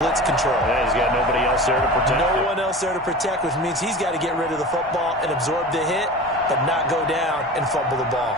Blitz control. Yeah, he's got nobody else there to protect No one else there to protect, which means he's got to get rid of the football and absorb the hit, but not go down and fumble the ball.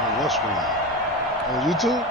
Oh, what's wrong? On YouTube?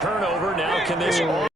Turnover. Now can this all...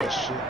Shit.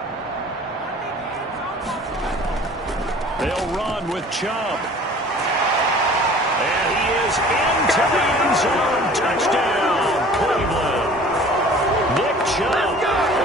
They'll run with Chubb. And he is into the end zone. Touchdown, Cleveland. Nick Chubb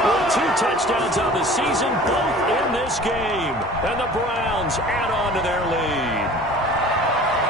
with 2 touchdowns on the season, both in this game. And the Browns add on to their lead.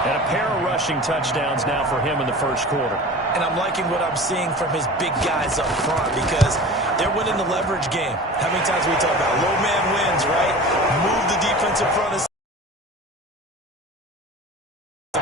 And a pair of rushing touchdowns now for him in the first quarter. And I'm liking what I'm seeing from his big guys up front because they're winning the leverage game. How many times we talk about low man wins, right? Move the defense in front of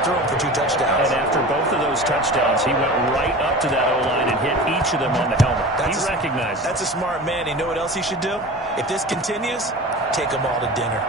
throw him for 2 touchdowns. And after both of those touchdowns, he went right up to that O-line and hit each of them on the helmet. He recognized it. That's a smart man. You know what else he should do? If this continues, take them all to dinner.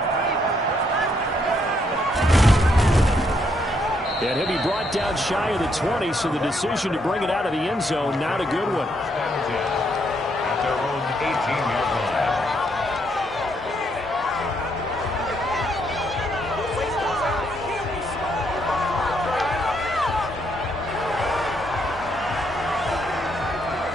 And he'll be brought down shy of the 20, so the decision to bring it out of the end zone, not a good one. At their own 18-yard line.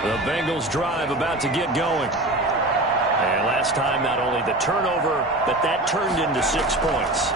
The Bengals drive about to get going. And last time, not only the turnover, but that turned into 6 points.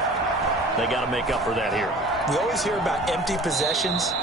They got to make up for that here. We always hear about empty possessions,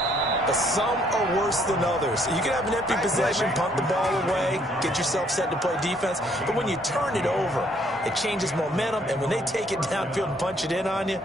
but some are worse than others. You can have an empty possession, punt the ball away, get yourself set to play defense, but when you turn it over, it changes momentum, and when they take it downfield and punch it in on you,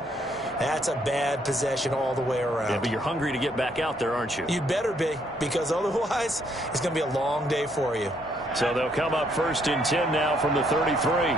that's a bad possession all the way around. Yeah, but you're hungry to get back out there, aren't you? You'd better be, because otherwise, it's going to be a long day for you. So they'll come up 1st and 10 now from the 33.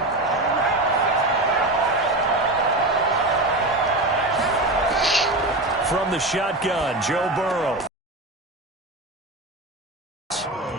From the shotgun, Joe Burrow.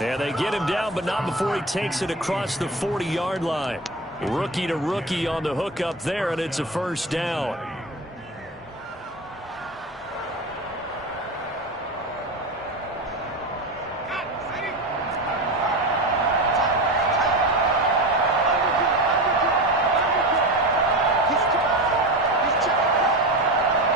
And they get him down, but not before he takes it across the 40-yard line. Rookie to rookie on the hook up there, and it's a first down.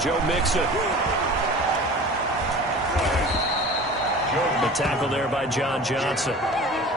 Joe Mixon. The tackle there by John Johnson.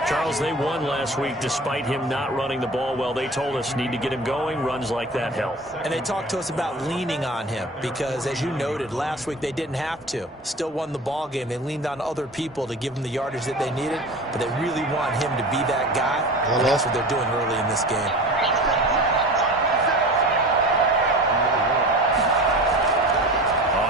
Charles, they won last week despite him not running the ball well. They told us need to get him going. Runs like that help. And they talked to us about leaning on him because, as you noted, last week they didn't have to. Still won the ball game. They leaned on other people to give them the yardage that they needed, but they really want him to be that guy. And that's what they're doing early in this game.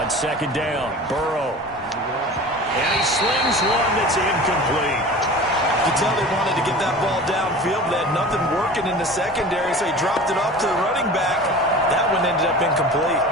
On 2nd down, Burrow. And he slings one that's incomplete. You can tell they wanted to get that ball downfield. They had nothing working in the secondary, so he dropped it off to the running back. That one ended up incomplete.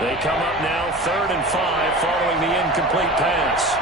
They come up now 3rd and 5 following the incomplete pass.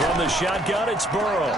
From the shotgun, it's Burrow.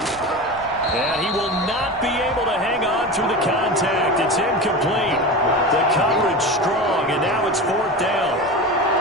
And he will not be able to hang on through the contact. It's incomplete. The coverage strong, and now it's 4th down.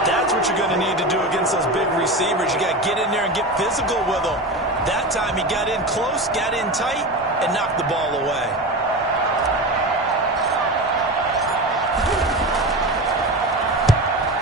That's what you're going to need to do against those big receivers. You got to get in there and get physical with them. That time he got in close, got in tight, and knocked the ball away.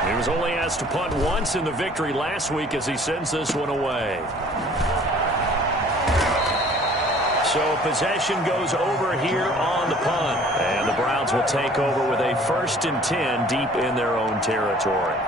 He was only asked to punt once in the victory last week as he sends this one away. So possession goes over here on the punt. And the Browns will take over with a 1st and 10 deep in their own territory.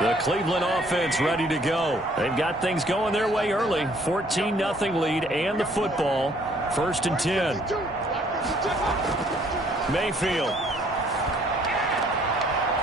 The Cleveland offense ready to go. They've got things going their way early. 14-0 lead and the football. First and 10. Mayfield.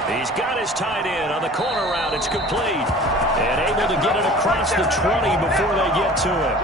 He's got his tight end on the corner route. It's complete. And able to get it across the 20 before they get to him.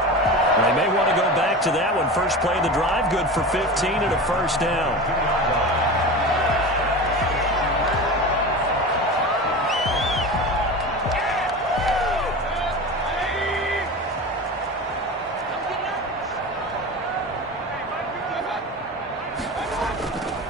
They may want to go back to that one. First play of the drive, good for 15 and a first down.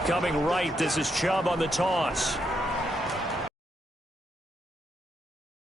Coming right, this is Chubb on the toss.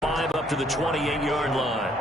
5 up to the 28-yard line.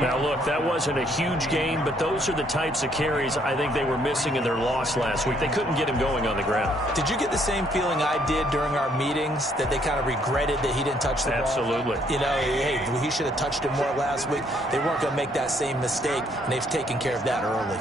Now, look, that wasn't a huge gain, but those are the types of carries I think they were missing in their loss last week. They couldn't get him going on the ground. Did you get the same feeling I did during our meetings, that they kind of regretted that he didn't touch the ball? Absolutely. You know, hey, he should have touched it more last week. They weren't going to make that same mistake, and they've taken care of that early.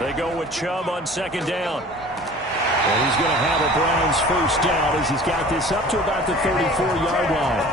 They go with Chubb on second down. And he's going to have a Browns first down as he's got this up to about the 34-yard line.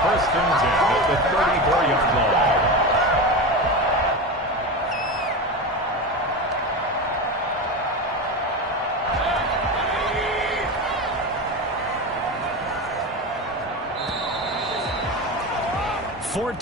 First and 10 at the 34-yard line.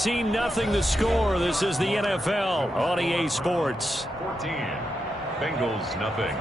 Nothing the score. This is the NFL on EA Sports. 14. Bengals nothing.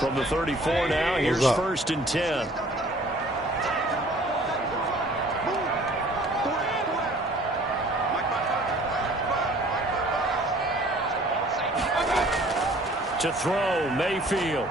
From the 34 now, here's first and 10. To throw, Mayfield.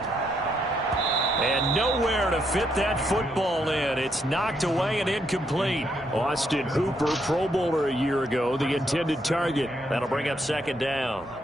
And nowhere to fit that football in. It's knocked away and incomplete. Austin Hooper, Pro Bowler a year ago, the intended target. That'll bring up second down. Why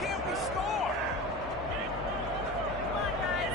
can't we score? Come on, guys.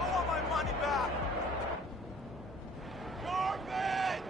I want my money back. Garbage!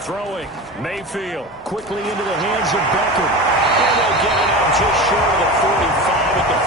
Throwing, Mayfield, quickly into the hands of Beckham. And they'll get it out just short of the 45 at the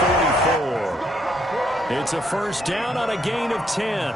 44. It's a first down on a gain of 10.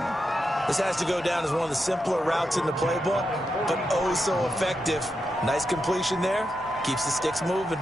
This has to go down as one of the simpler routes in the playbook, but oh so effective. Nice completion there. Keeps the sticks moving.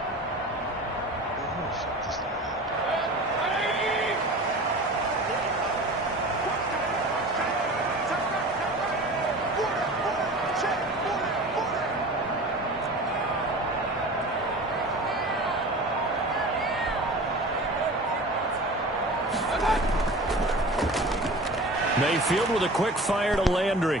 Mayfield with a quick fire to Landry.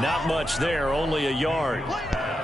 Not much there, only a yard.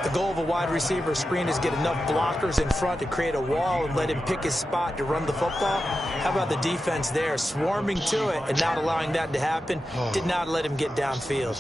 The goal of a wide receiver screen is get enough blockers in front to create a wall and let him pick his spot to run the football. How about the defense there, swarming to it and not allowing that to happen? Did not let him get downfield.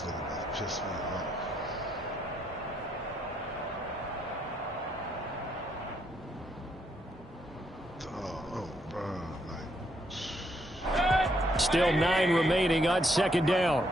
Still 9 remaining on second down.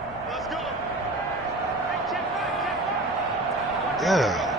Yeah.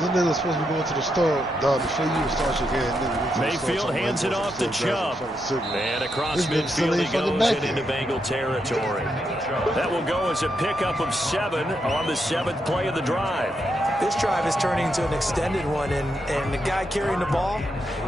This nigga's supposed to be going to the store, dog, before you start your game. Mayfield hands it off to Chubb. And across midfield he goes and into Bengal territory. That will go as a pickup of 7 on the 7th play of the drive. This drive is turning into an extended one, and the guy carrying the ball,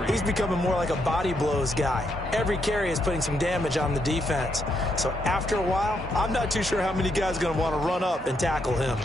he's becoming more like a body blows guy. Every carry is putting some damage on the defense. So after a while, I'm not too sure how many guys are going to want to run up and tackle him.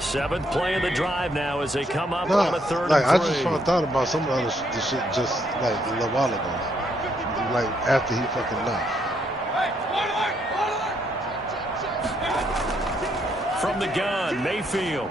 Seventh play of the drive now as they come up on a 3rd like, and 3. I just thought about some of the other shit just like a little while ago. Like after he fucking left. From the gun, Mayfield.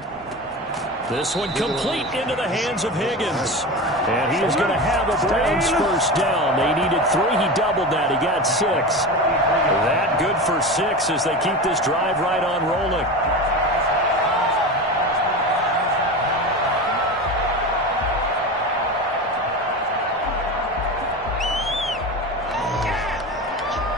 This one complete into the hands of Higgins. And he's going to have a Browns first down. They needed 3. He doubled that. He got 6. That good for 6 as they keep this drive right on rolling.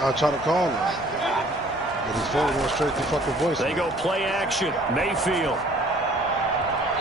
I try to call him. But his phone went straight to fucking voice. They go play action. Mayfield.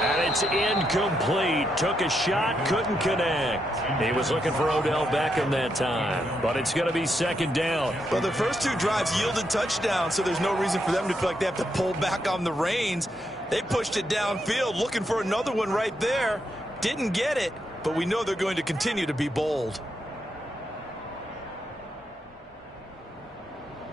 And it's incomplete. Took a shot, couldn't connect. He was looking for Odell Beckham that time. But it's going to be second down. Well, the first 2 drives yielded touchdowns, so there's no reason for them to feel like they have to pull back on the reins. They pushed it downfield, looking for another one right there. Didn't get it, but we know they're going to continue to be bold.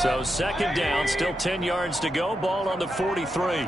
So second down, still 10 yards to go. Ball on the 43.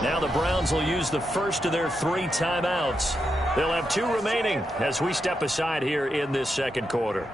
Now the Browns will use the first of their 3 timeouts. They'll have 2 remaining as we step aside here in this second quarter.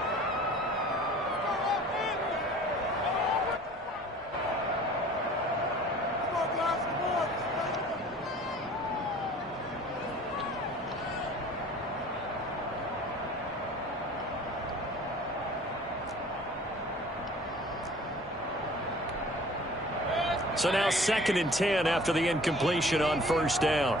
So now 2nd and 10 after the incompletion on first down.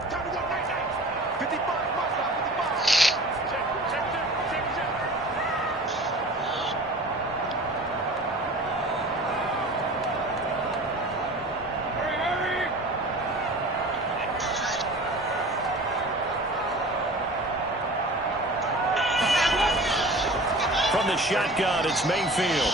From the shotgun, it's Mayfield.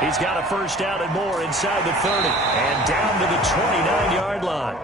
He's got a first down and more inside the 30 and down to the 29-yard line.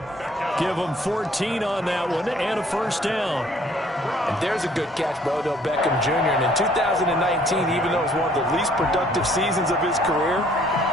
Give him 14 on that one and a first down. And there's a good catch by Odell Beckham Jr. And in 2019, even though it was one of the least productive seasons of his career,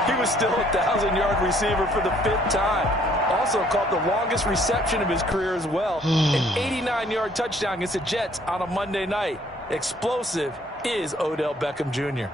he was still a 1,000-yard receiver for the 5th time. Also caught the longest reception of his career as well. An 89-yard touchdown against the Jets on a Monday night. Explosive is Odell Beckham Jr.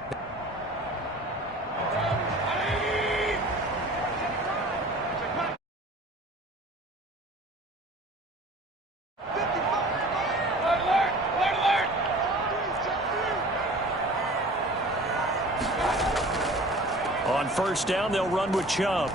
On first down, they'll run with Chubb.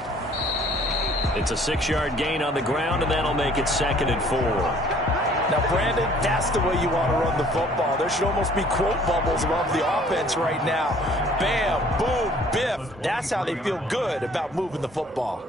It's a 6-yard gain on the ground, and that'll make it 2nd and 4. Now, Brandon, that's the way you want to run the football. There should almost be quote bubbles above the offense right now. Bam, boom, biff. That's how they feel good about moving the football.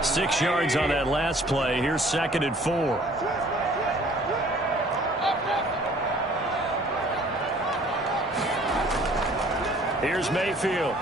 Six yards on that last play. Here's 2nd and 4. Here's Mayfield.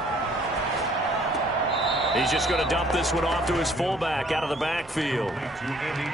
He's just going to dump this one off to his fullback out of the backfield.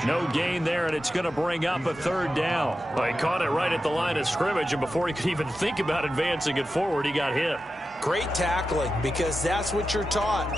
No gain there, and it's going to bring up a 3rd down. Well, he caught it right at the line of scrimmage, and before he could even think about advancing it forward, he got hit. Great tackling, because that's what you're taught.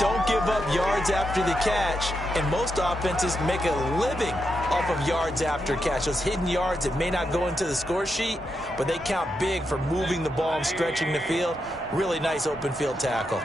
Don't give up yards after the catch, and most offenses make a living off of yards after catch. Those hidden yards that may not go into the score sheet, but they count big for moving the ball and stretching the field. Really nice open field tackle.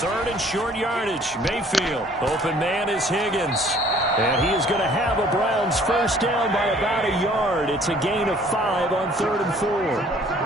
Third and short yardage. Mayfield. Open man is Higgins. And he is going to have a Browns first down by about a yard. It's a gain of 5 on 3rd and 4.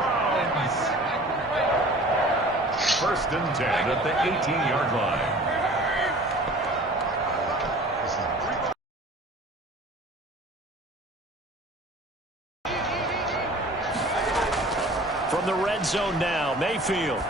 First and 10 at the 18-yard line. From the red zone now, Mayfield.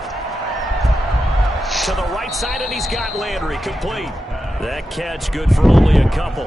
To the right side, and he's got Landry complete. That catch good for only a couple.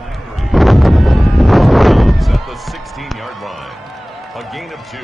At the 16-yard line. A gain of 2.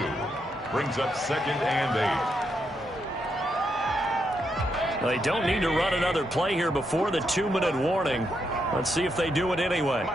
Brings up 2nd and 8. They don't need to run another play here before the 2-minute warning. Let's see if they do it anyway.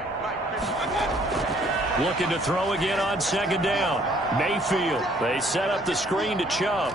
Looking to throw again on second down. Mayfield. They set up the screen to Chubb.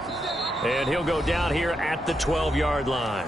And he'll go down here at the 12-yard line.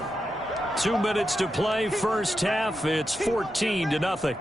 2 minutes to play, first half. It's 14-0.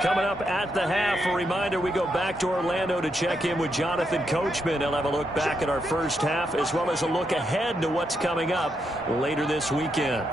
Coming up at the half, a reminder, we go back to Orlando to check in with Jonathan Coachman. He'll have a look back at our first half as well as a look ahead to what's coming up later this weekend.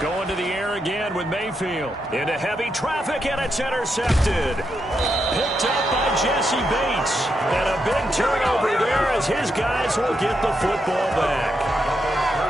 Going to the air again with Mayfield. Into heavy traffic, and it's intercepted. Picked up by Jesse Bates. And a big turnover there as his guys will get the football back.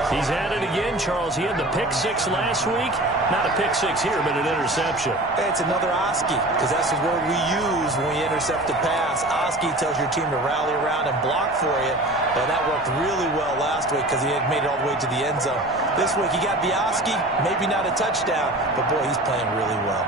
He's at it again, Charles. He had the pick six last week. Not a pick six here, but an interception. Hey, it's another Oski, because that's the word we use when we intercept a pass. Oski tells your team to rally around and block for you. And that worked really well last week because he had made it all the way to the end zone. This week he got the Oski, maybe not a touchdown, but boy, he's playing really well.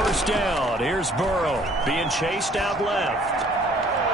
First down, here's Burrow being chased out left.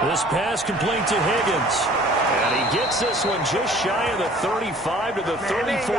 This pass complete to Higgins. And he gets this one just shy of the 35 to the 34.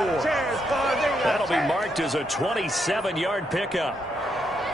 That'll be marked as a 27-yard pickup.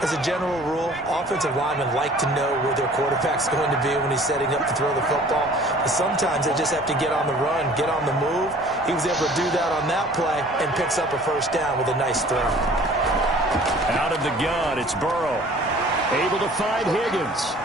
As a general rule, offensive linemen like to know where their quarterback's going to be when he's setting up to throw the football. But sometimes they just have to get on the run, get on the move. He was able to do that on that play and picks up a first down with a nice throw. Out of the gun, it's Burrow. Able to find Higgins.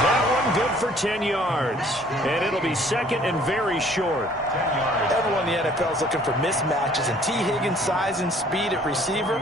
That one good for 10 yards. And it'll be second and very short. Everyone in the NFL is looking for mismatches, and T. Higgins' size and speed at receiver,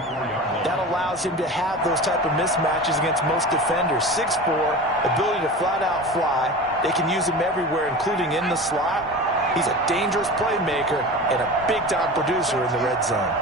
that allows him to have those type of mismatches against most defenders. 6'4", ability to flat-out fly. They can use him everywhere, including in the slot. He's a dangerous playmaker and a big-time producer in the red zone.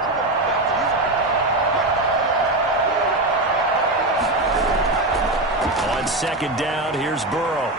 On second down, here's Burrow.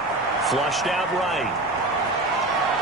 Flushed out right.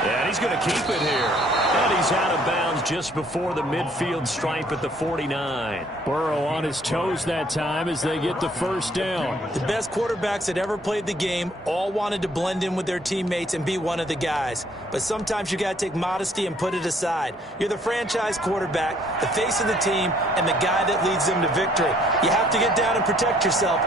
And he's going to keep it here. And he's out of bounds just before the midfield stripe at the 49. Burrow on his toes that time as they get the first down. The best quarterbacks that ever played the game all wanted to blend in with their teammates and be one of the guys. But sometimes you got to take modesty and put it aside. You're the franchise quarterback, the face of the team, and the guy that leads them to victory. You have to get down and protect yourself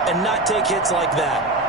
and not take hits like that.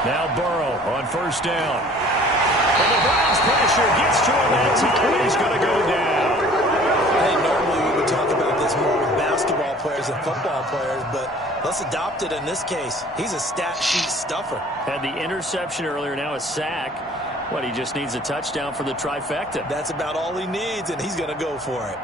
Now Burrow on first down. And the Browns pressure gets to him that time. He's going to go down. I think normally we would talk about this more with basketball players and football players, but let's adopt it in this case. He's a stat sheet stuffer. Had the interception earlier, now a sack. What, he just needs a touchdown for the trifecta. That's about all he needs, and he's going to go for it.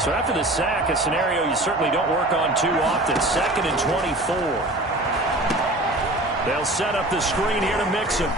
So after the sack, a scenario you certainly don't work on too often. 2nd and 24. They'll set up the screen here to mix him.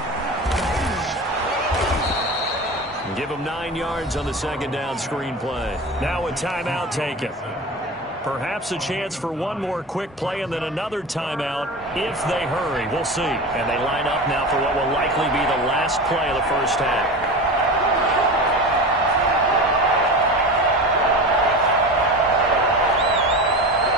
And give him 9 yards on the second down screen play. Now a timeout taken. Perhaps a chance for one more quick play and then another timeout if they hurry. We'll see. And they line up now for what will likely be the last play of the first half.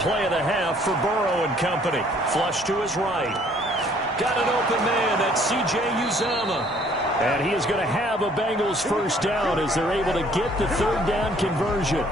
Play of the half for Burrow and company. Flush to his right. Got an open man. That's C.J. Uzomah. And he is going to have a Bengals first down as they're able to get the third down conversion.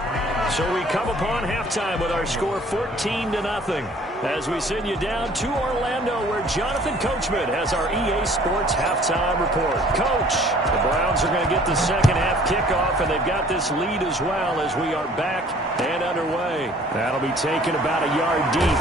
So we come upon halftime with our score 14-0. As we send you down to Orlando where Jonathan Coachman has our EA Sports halftime report. Coach, the Browns are going to get the second half kickoff, and they've got this lead as well as we are back and underway. That'll be taken about a yard deep.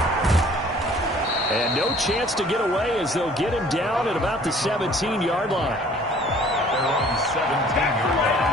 And no chance to get away as they'll get him down at about the 17-yard line. They're on the 17-yard line.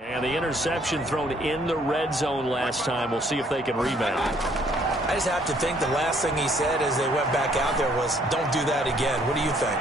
And the interception thrown in the red zone last time. We'll see if they can rebound. I just have to think the last thing he said as they went back out there was, don't do that again. What do you think?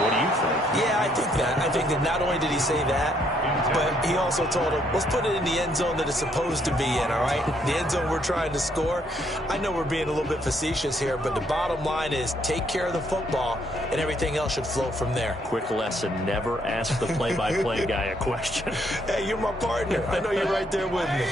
What do you think? Yeah, I think that. I think that not only did he say that, but he also told him, let's put it in the end zone that it's supposed to be in, all right? The end zone we're trying to score. I know we're being a little bit facetious here, but the bottom line is take care of the football, and everything else should flow from there. Quick lesson, never ask the play-by-play guy a question. Hey, you're my partner. I know you're right there with me.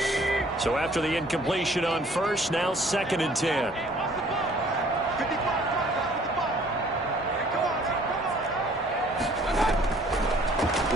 So after the incompletion on first, now 2nd and 10.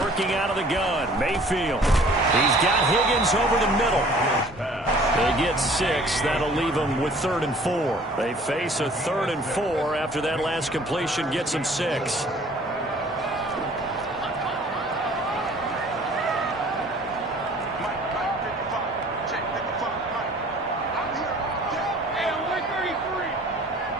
Working out of the gun, Mayfield. He's got Higgins over the middle. They get 6. That'll leave them with 3rd and 4. They face a 3rd and 4 after that last completion gets them 6.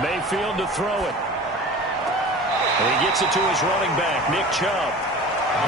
Mayfield to throw it. And he gets it to his running back, Nick Chubb.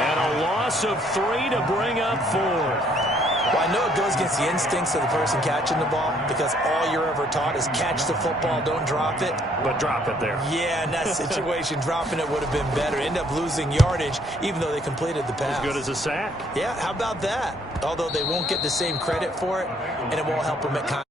And a loss of 3 to bring up 4. Well, I know it goes against the instincts of the person catching the ball because all you're ever taught is catch the football, don't drop it. But drop it there. Yeah, in that situation, dropping it would have been better. End up losing yardage, even though they completed the pass. As good as a sack. Yeah, how about that? Although they won't get the same credit for it, and it won't help them at times.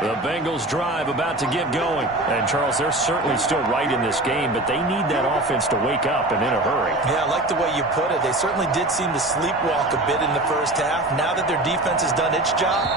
The Bengals drive about to get going. And, Charles, they're certainly still right in this game, but they need that offense to wake up and in a hurry. Yeah, I like the way you put it. They certainly did seem to sleepwalk a bit in the first half. Now that their defense has done its job,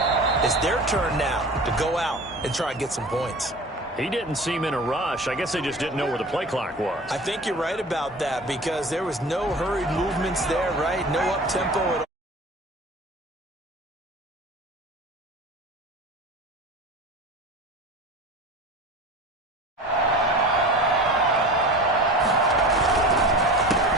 it's their turn now to go out and try and get some points. He didn't seem in a rush. I guess they just didn't know where the play clock was. I think you're right about that because there was no hurried movements there, right? No up-tempo at all.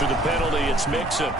After the penalty, it's Mixon.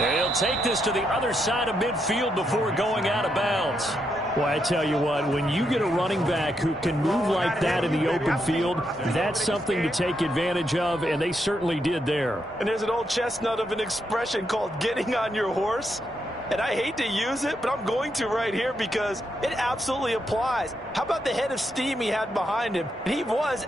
And he'll take this to the other side of midfield before going out of bounds. Well, I tell you what, when you get a running back who can move like that in the open field, that's something to take advantage of, and they certainly did there. And there's an old chestnut of an expression called getting on your horse. And I hate to use it, but I'm going to right here because it absolutely applies. How about the head of steam he had behind him? And he was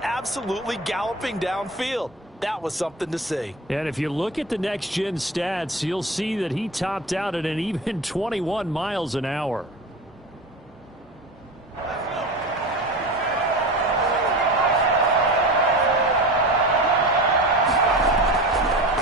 absolutely galloping downfield. That was something to see. And if you look at the next-gen stats, you'll see that he topped out at an even 21 miles an hour.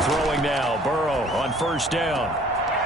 Throwing now, Burrow on first down.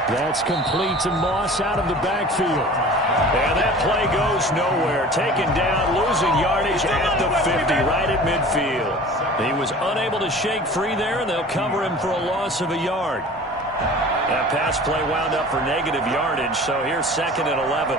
That's complete to Moss out of the backfield. And that play goes nowhere. Taken down, losing yardage at the 50, right at midfield. He was unable to shake free there, and they'll cover him for a loss of a yard. That pass play wound up for negative yardage, so here's 2nd and 11.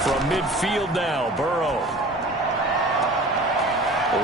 From midfield now, Burrow.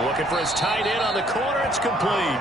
Looking for his tight end on the corner. It's complete.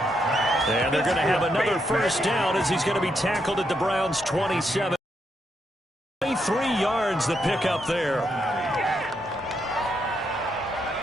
And they're going to have another first down as he's going to be tackled at the Browns' 27. 23 yards the pick up there.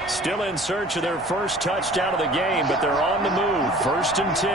Still in search of their first touchdown of the game, but they're on the move. 1st and 10.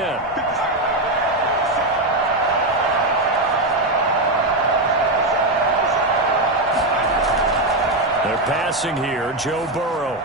They're passing here, Joe Burrow.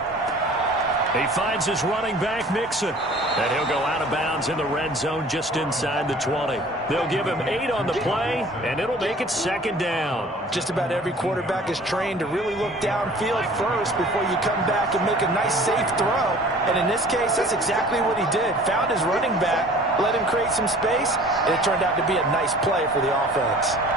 He finds his running back, Mixon. And he'll go out of bounds in the red zone just inside the 20. They'll give him 8 on the play, and it'll make it 2nd down. Just about every quarterback is trained to really look downfield first before you come back and make a nice, safe throw. And in this case, that's exactly what he did. Found his running back, let him create some space, and it turned out to be a nice play for the offense.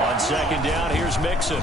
On 2nd down, here's Mixon.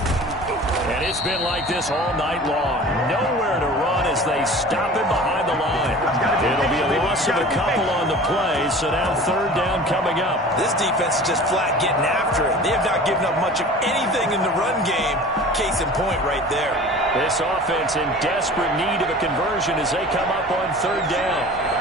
And it's been like this all night long. Nowhere to run as they stop him behind the line. It'll be a loss of a couple on the play, so now 3rd down coming up. This defense is just flat getting after it. They have not given up much of anything in the run game. Case in point right there. This offense in desperate need of a conversion as they come up on 3rd down.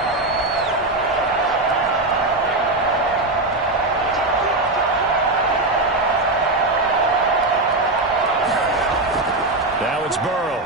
It's Burrow.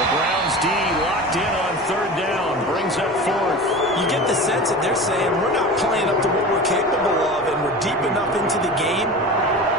The Browns D locked in on 3rd down. Brings up 4th. You get the sense that they're saying we're not playing up to what we're capable of, and we're deep enough into the game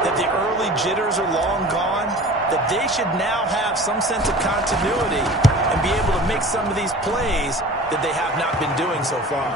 that the early jitters are long gone, that they should now have some sense of continuity and be able to make some of these plays that they have not been doing so far.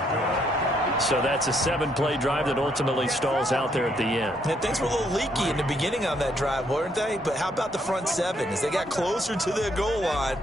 So that's a 7-play drive that ultimately stalls out there at the end. And things were a little leaky in the beginning on that drive, weren't they? But how about the front 7? As they got closer to their goal line,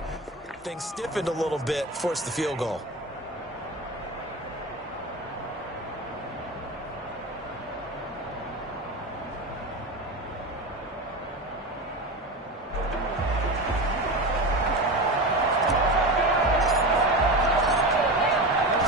things stiffened a little bit, forced the field goal.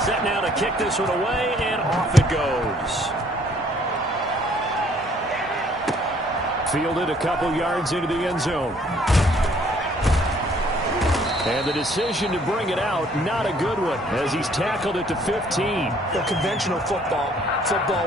Set now to kick this one away, and off it goes. Fielded a couple yards into the end zone. And the decision to bring it out, not a good one, as he's tackled it to 15. The conventional football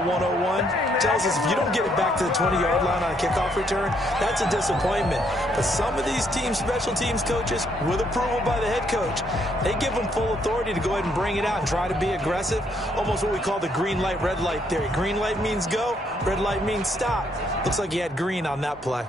101, tells us if you don't get it back to the 20-yard line on a kickoff return, that's a disappointment. But some of these teams, special teams coaches, with approval by the head coach, they give them full authority to go ahead and bring it out and try to be aggressive, almost what we call the green light, red light theory. Green light means go, red light means stop. Looks like he had green on that play.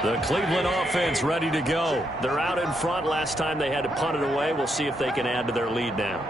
The Cleveland offense ready to go. They're out in front. Last time they had to punt it away. We'll see if they can add to their lead now.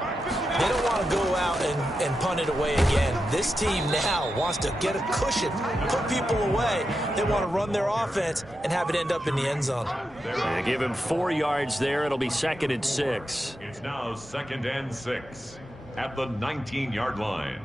They don't want to go out and punt it away again. This team now wants to get a cushion, put people away. They want to run their offense and have it end up in the end zone. They give him 4 yards there. It'll be 2nd and 6. It's now 2nd and 6 at the 19-yard line.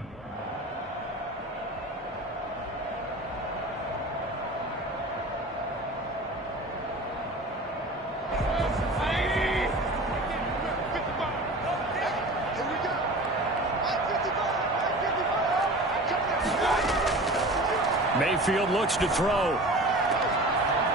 Mayfield looks to throw.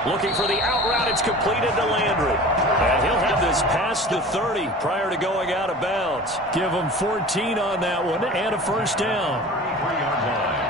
Looking for the out route. It's completed to Landry. And he'll have this past the 30 prior to going out of bounds. Give him 14 on that one and a 1st down. 3-yard line.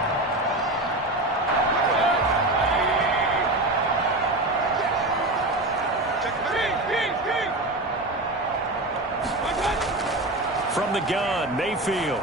From the gun, Mayfield.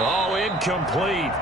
Oh, incomplete.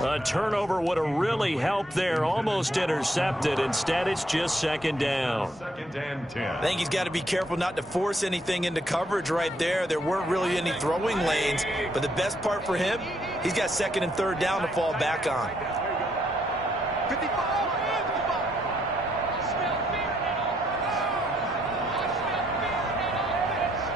A turnover would have really helped there. Almost intercepted. Instead, it's just 2nd down. 2nd and 10. I think he's got to be careful not to force anything into coverage right there. There weren't really any throwing lanes. But the best part for him, he's got 2nd and 3rd down to fall back on.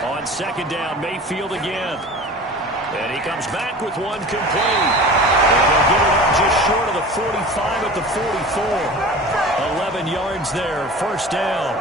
On 2nd down, Mayfield again. And he comes back with one complete. And he'll get it up just short of the 45 at the 44. 11 yards there, 1st down.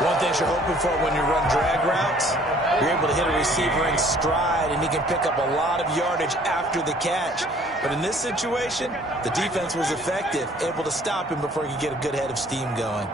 One thing you're hoping for when you run drag routes, you're able to hit a receiver in stride, and he can pick up a lot of yardage after the catch. But in this situation, the defense was effective, able to stop him before he could get a good head of steam going.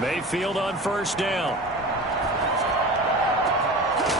Mayfield on 1st down.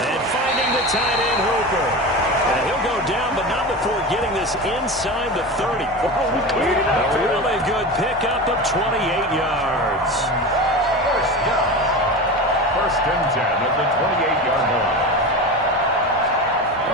And finding the tight end, Hooper. And he'll go down, but not before getting this inside the 30. A really good pickup of 28 yards. 1st down. First and 10 at the 28-yard line.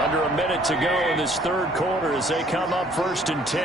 Under a minute to go in this third quarter as they come up first and 10.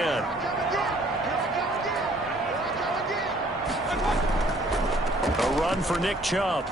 A run for Nick Chubb.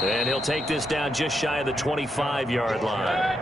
And he'll take this down just shy of the 25-yard line.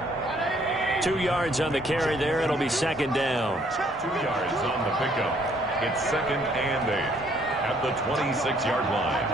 2 yards on the carry there. It'll be second down. 2 yards on the pickup. It's second and 8 at the 26-yard line.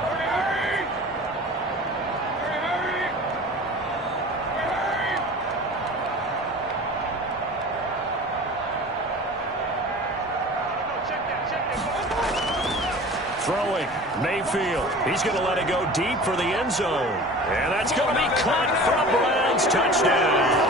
Throwing, Mayfield. He's going to let it go deep for the end zone. And that's going to be caught for a Browns touchdown.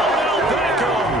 Odell Beckham,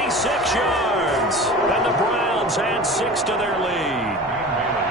26 yards. And the Browns add 6 to their lead.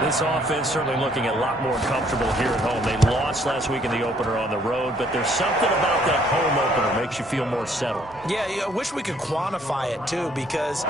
This offense certainly looking a lot more comfortable here at home. They lost last week in the opener on the road, but there's something about that home opener makes you feel more settled. Yeah, I wish we could quantify it, too, because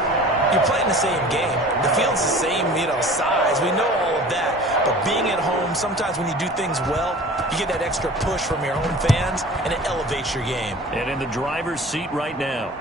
you're playing the same game. The field's the same, size. We know all of that. But being at home, sometimes when you do things well, you get that extra push from your home fans, and it elevates your game. And in the driver's seat right now.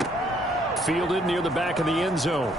Fielded near the back of the end zone.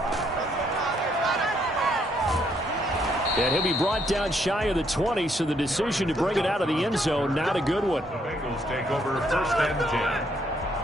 And he'll be brought down shy of the 20, so the decision to bring it out of the end zone, not a good one. The Bengals take over first and 10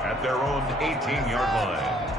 at their own 18-yard line.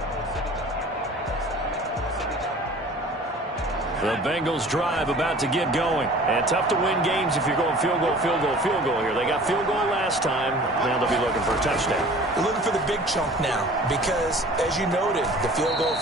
The Bengals drive about to get going. And tough to win games if you're going field goal, field goal, field goal here. They got field goal last time. Now they'll be looking for a touchdown. They're looking for the big chunk now because, as you noted, the field goal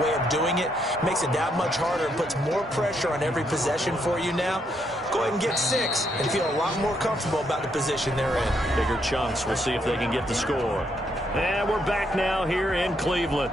way of doing it makes it that much harder and puts more pressure on every possession for you now. Go ahead and get 6 and feel a lot more comfortable about the position they're in. Bigger chunks. We'll see if they can get the score. And we're back now here in Cleveland.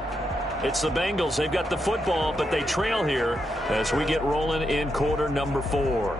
It's the Bengals. They've got the football, but they trail here as we get rolling in quarter number 4.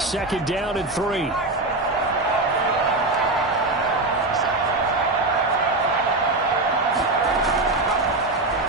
Second down and 3.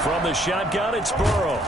From the shotgun, it's Burrow.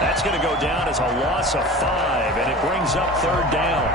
That's going to go down as a loss of 5, and it brings up third down.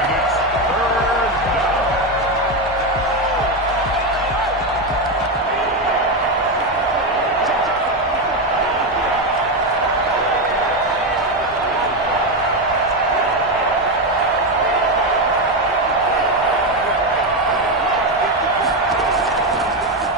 And it's third down.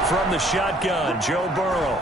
From the shotgun, Joe Burrow.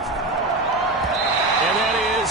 And that is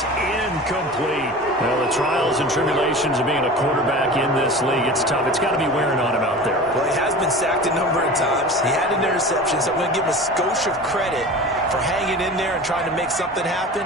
incomplete. Well, the trials and tribulations of being a quarterback in this league, it's tough. It's got to be wearing on him out there. Well, he has been sacked a number of times. He had an interception, so I'm going to give him a skosh of credit for hanging in there and trying to make something happen,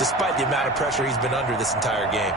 despite the amount of pressure he's been under this entire game.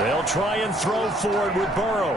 They'll try and throw forward with Burrow.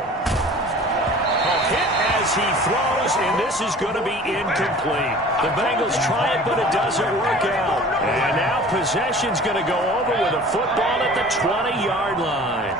A hit as he throws, and this is going to be incomplete. The Bengals try it, but it doesn't work out. And now possession's going to go over with a football at the 20-yard line.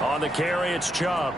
On the carry, it's Chubb.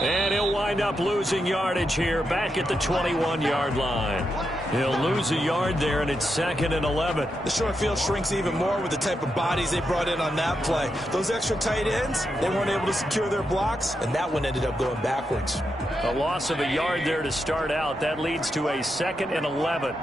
And he'll wind up losing yardage here back at the 21-yard line. He'll lose a yard there, and it's second and 11. The short field shrinks even more with the type of bodies they brought in on that play. Those extra tight ends, they weren't able to secure their blocks, and that one ended up going backwards. A loss of a yard there to start out. That leads to a second and 11.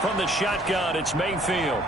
From the shotgun, it's Mayfield.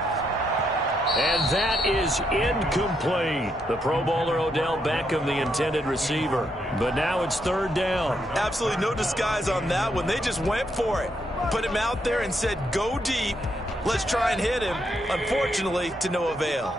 And that is incomplete. The Pro Bowler Odell Beckham, the intended receiver. But now it's third down. Absolutely no disguise on that one. They just went for it. Put him out there and said, go deep. Let's try and hit him. Unfortunately, to no avail.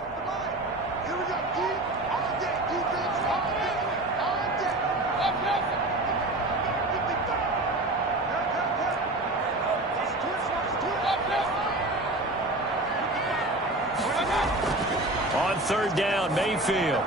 On third down, Mayfield.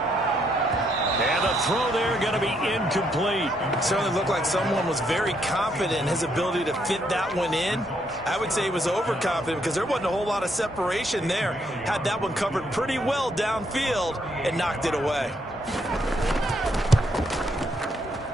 And the throw there going to be incomplete. Certainly looked like someone was very confident in his ability to fit that one in. I would say he was overconfident because there wasn't a whole lot of separation there. Had that one covered pretty well downfield and knocked it away.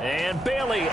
And Bailey.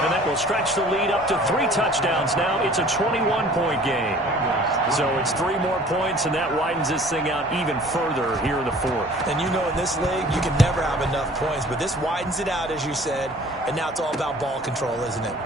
And that will stretch the lead up to 3 touchdowns now. It's a 21-point game. So it's 3 more points, and that widens this thing out even further here in the 4th. And you know in this league, you can never have enough points, but this widens it out, as you said, and now it's all about ball control, isn't it?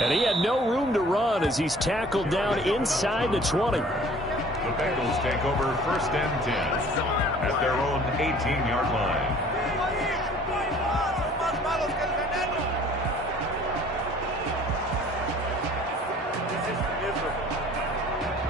And he had no room to run as he's tackled down inside the 20. The Bengals take over 1st and 10 at their own 18-yard line.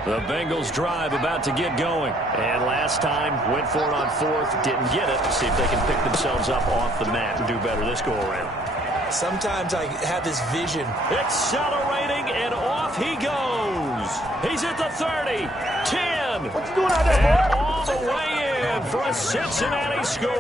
The Bengals drive about to get going. And last time, went for it on 4th, didn't get it. See if they can pick themselves up off the mat and do better this go-around. Sometimes I have this vision. Accelerating, and off he goes. He's at the 30, 10. What you doing out there, and boy? all the way in for a Cincinnati score.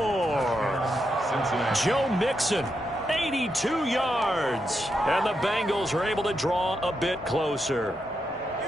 Joe Mixon, 82 yards. And the Bengals are able to draw a bit closer.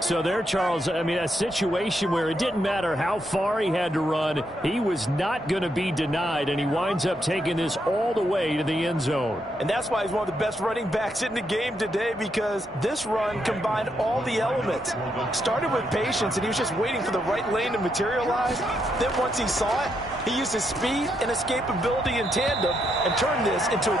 So there, Charles, I mean, a situation where it didn't matter how far he had to run, he was not going to be denied, and he winds up taking this all the way to the end zone. And that's why he's one of the best running backs in the game today, because this run combined all the elements. Started with patience, and he was just waiting for the right lane to materialize. Then once he saw it, he used his speed and escapability in tandem and turned this into a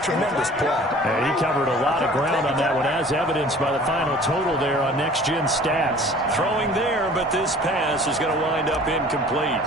tremendous play. And he covered a lot of ground on that one, as evidenced by the final total there on Next Gen Stats. Throwing there, but this pass is going to wind up incomplete.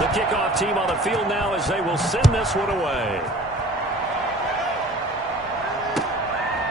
The kickoff team on the field now as they will send this one away.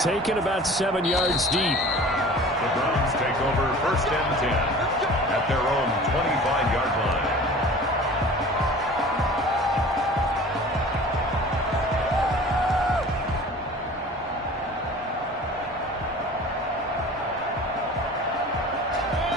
Taken about 7 yards deep. The Browns take over 1st and 10 at their own 25-yard line.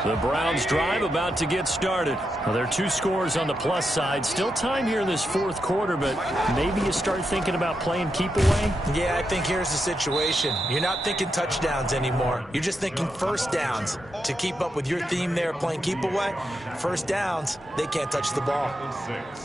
The Browns drive about to get started. Well, there are 2 scores on the plus side. Still time here in this 4th quarter, but maybe you start thinking about playing keep away? Yeah, I think here's the situation. You're not thinking touchdowns anymore. You're just thinking first downs. To keep up with your theme there, playing keep away, first downs, they can't touch the ball.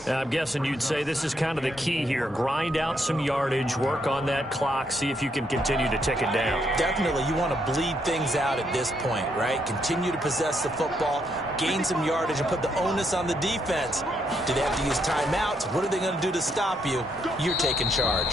I'm guessing you'd say this is kind of the key here. Grind out some yardage, work on that clock, see if you can continue to tick it down. Definitely, you want to bleed things out at this point, right? Continue to possess the football, gain some yardage, and put the onus on the defense. Do they have to use timeouts? What are they going to do to stop you? You're taking charge.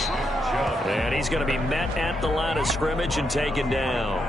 And he's going to be met at the line of scrimmage and taken down.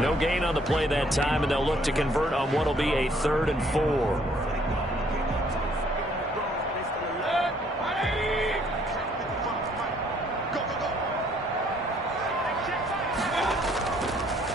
No gain on the play that time, and they'll look to convert on what will be a 3rd and 4.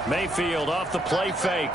Mayfield off the play fake.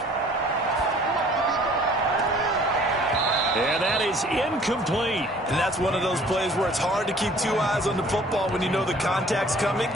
And that is incomplete. And that's one of those plays where it's hard to keep 2 eyes on the football when you know the contact's coming,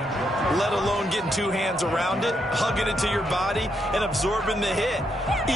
let alone getting 2 hands around it, hugging it to your body, and absorbing the hit,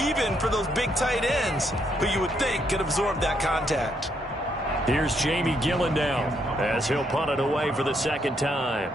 even for those big tight ends who you would think could absorb that contact. Here's Jamie Gillen down as he'll punt it away for the 2nd time.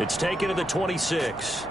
It's taken to the 26.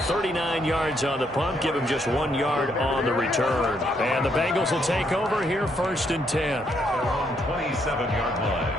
39 yards on the punt. Give him just 1 yard on the return. And the Bengals will take over here 1st and 10. Their own 27-yard line.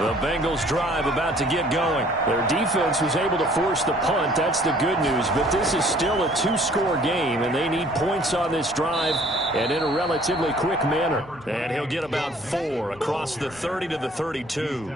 The Bengals drive about to get going. Their defense was able to force the punt. That's the good news. But this is still a 2-score game, and they need points on this drive and in a relatively quick manner. And he'll get about 4 across the 30 to the 32.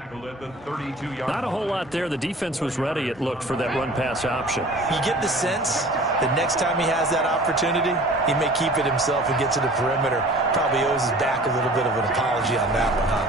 Not a whole lot there. The defense was ready, it looked, for that run-pass option. You get the sense that next time he has that opportunity, he may keep it himself and get to the perimeter. Probably owes his back a little bit of an apology on that one, huh?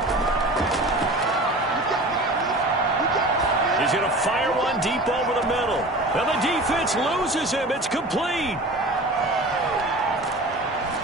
He's going to fire one deep over the middle. And the defense loses him. It's complete.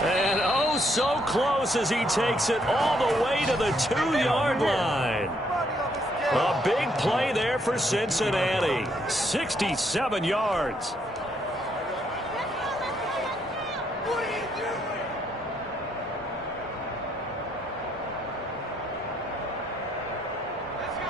And oh, so close as he takes it all the way to the 2-yard line. A big play there for Cincinnati. 67 yards.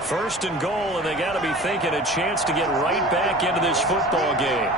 First and goal, and they got to be thinking a chance to get right back into this football game.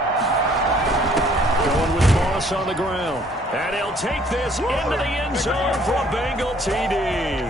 Going with Moss on the ground. And he'll take this into the end zone for a Bengal TD.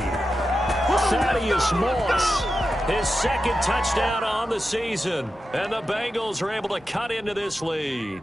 Thaddeus Moss, his second touchdown on the season. And the Bengals are able to cut into this lead.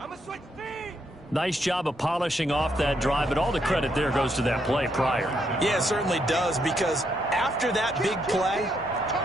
I'm gonna switch teams. Nice job of polishing off that drive, but all the credit there goes to that play prior. Yeah, it certainly does, because after that big play,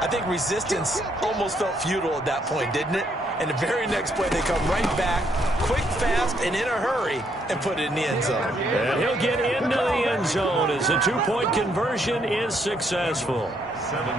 I think resistance almost felt futile at that point, didn't it? And the very next play, they come right back, quick, fast, and in a hurry, and put it in the end zone. And he'll get into the end zone as the two-point conversion is successful. 17.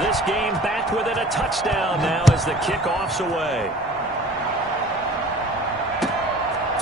This game back within a touchdown now as the kickoff's away.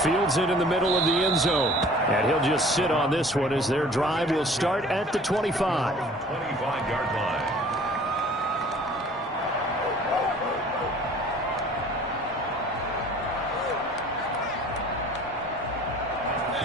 Fields it in the middle of the end zone. And he'll just sit on this one as their drive will start at the 25. 25-yard line.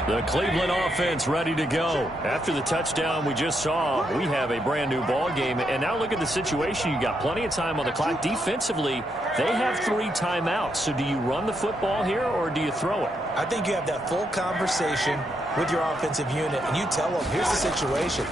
The Cleveland offense ready to go. After the touchdown we just saw, we have a brand new ball game. And now look at the situation. You got plenty of time on the clock. Defensively, they have 3 timeouts. So do you run the football here or do you throw it? I think you have that full conversation with your offensive unit, and you tell them, here's the situation.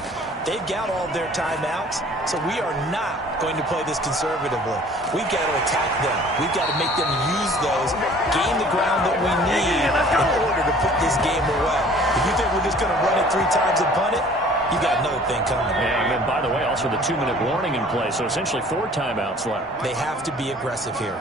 They've got all their timeouts, so we are not going to play this conservatively. We've got to attack them. We've got to make them use those, gain the ground that we need in order to put this game away. If you think we're just going to run it 3 times and punt it, you got another thing coming. And then, by the way, also the 2-minute warning in play, so essentially 4 timeouts left. They have to be aggressive here.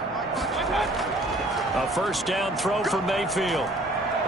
A first down throw for Mayfield.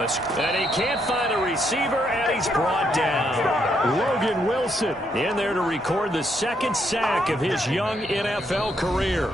And he can't find a receiver, and he's brought down. Logan Wilson in there to record the second sack of his young NFL career.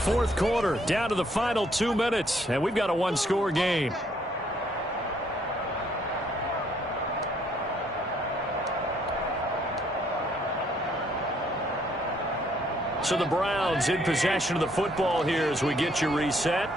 Fourth quarter, down to the final 2 minutes, and we've got a 1-score game. So the Browns in possession of the football here as we get you reset.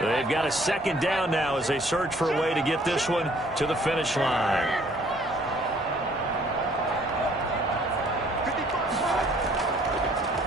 They've got a second down now as they search for a way to get this one to the finish line.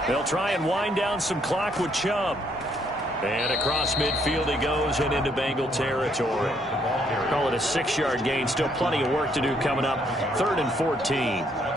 They'll try and wind down some clock with Chubb. And across midfield he goes and into Bengal territory. Call it a 6-yard gain. Still plenty of work to do coming up. 3rd and 14.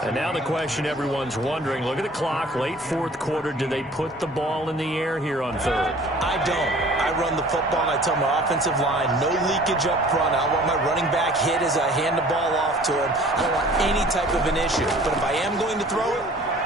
And now the question everyone's wondering, look at the clock, late fourth quarter. Do they put the ball in the air here on 3rd? I don't. I run the football, and I tell my offensive line, no leakage up front. I don't want my running back hit as I hand the ball off to him. I don't want any type of an issue. But if I am going to throw it,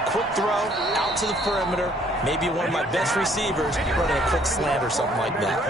quick throw, out to the perimeter, maybe one of my best receivers running a quick slant or something like that.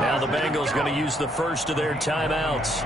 Now the Bengals going to use the first of their timeouts,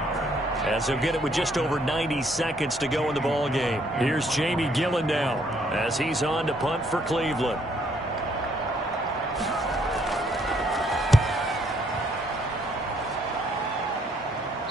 as they'll get it with just over 90 seconds to go in the ball game. Here's Jamie Gillen now as he's on to punt for Cleveland.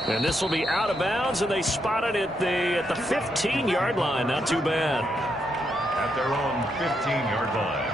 And this will be out of bounds, and they spot it at the 15-yard line. Not too bad. At their own 15-yard line.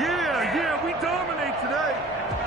Yeah, we dominate today.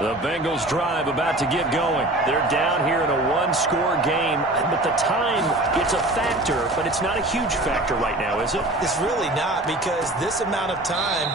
The Bengals drive about to get going. They're down here in a 1-score game, but the time, it's a factor, but it's not a huge factor right now, is it? It's really not, because this amount of time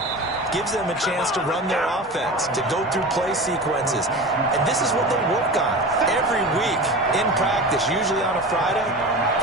gives them a chance to run their offense, to go through play sequences. And this is what they work on every week in practice, usually on a Friday.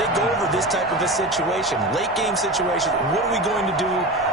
They go over this type of a situation, late game situation. What are we going to do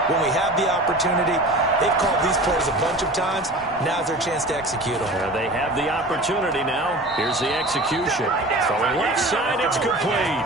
when we have the opportunity? They've called these plays a bunch of times. Now's their chance to execute them. They have the opportunity now. Here's the execution. Throwing left side, it's complete.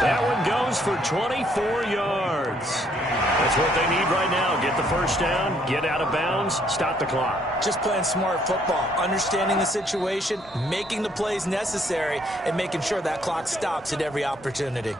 That one goes for 24 yards. That's what they need right now. Get the first down, get out of bounds, stop the clock. Just playing smart football, understanding the situation, making the plays necessary, and making sure that clock stops at every opportunity.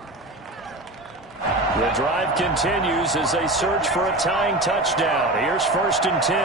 The drive continues as they search for a tying touchdown. Here's 1st and 10.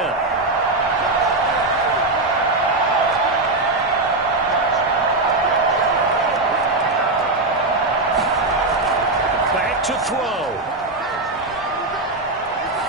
to throw.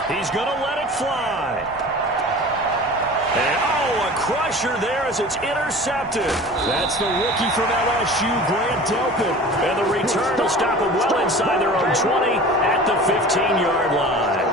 He's going to let it fly. And, oh, a crusher there as it's intercepted. That's the rookie from LSU, Grant Delpit. And the return will stop him well inside their own 20 at the 15-yard line.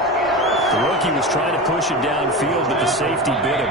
The rookie was trying to push it downfield, but the safety bit him.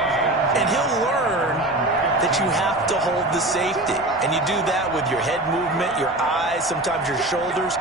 And he'll learn that you have to hold the safety. And you do that with your head movement, your eyes, sometimes your shoulders.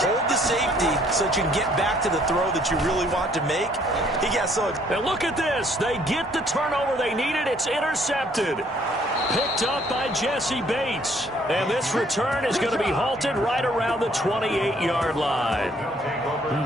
Hold the safety so that you can get back to the throw that you really want to make. He got so excited. And look at this. They get the turnover they needed. It's intercepted. Picked up by Jesse Bates. And this return is going to be halted right around the 28-yard line.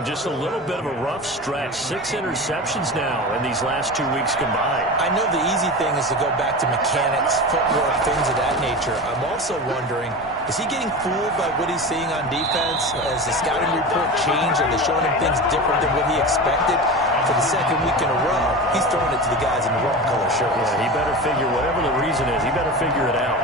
Just a little bit of a rough stretch. 6 interceptions now in these last 2 weeks combined. I know the easy thing is to go back to mechanics, footwork, things of that nature. I'm also wondering, is he getting fooled by what he's seeing on defense? Has the scouting report changed? Are they showing him things different than what he expected? For the second week in a row, he's throwing it to the guys in the wrong color shirts. Yeah, he better figure, whatever the reason is, he better figure it out.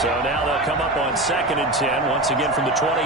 So now they'll come up on 2nd and 10, once again from the 28.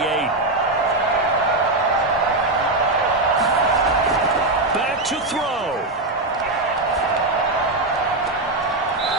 Back to throw.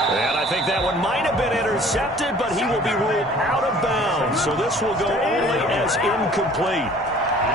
And I think that one might have been intercepted, but he will be ruled out of bounds. So this will go only as incomplete.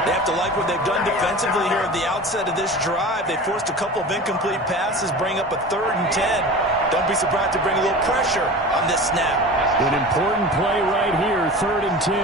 They have to like what they've done defensively here at the outset of this drive. They forced a couple of incomplete passes, bring up a 3rd and 10. Don't be surprised to bring a little pressure on this snap. An important play right here, 3rd and 10.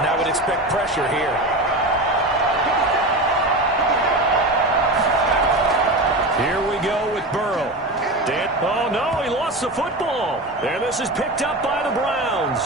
And I would expect pressure here. Here we go with Burrow. Oh, no, he lost the football. And this is picked up by the Browns.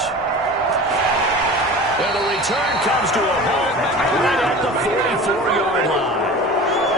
And the return comes to a halt right at the 44-yard line.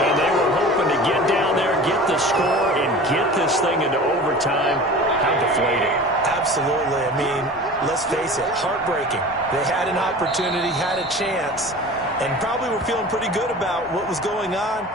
And they were hoping to get down there, get the score, and get this thing into overtime. How deflating. Absolutely. I mean, let's face it, heartbreaking. They had an opportunity, had a chance, and probably were feeling pretty good about what was going on,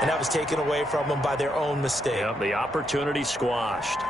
and that was taken away from them by their own mistake. Yep, the opportunity squashed.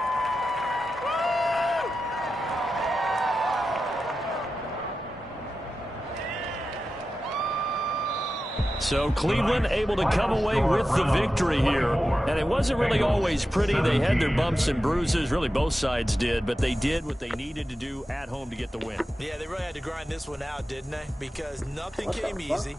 So Cleveland able to come away with the victory here. And it wasn't really always pretty. They had their bumps and bruises. Really, both sides did. But they did what they needed to do at home to get the win. Yeah, they really had to grind this one out, didn't they? Because nothing came easy.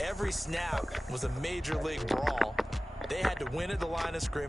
Every snap was a major league brawl. They had to win at the line of scrimmage.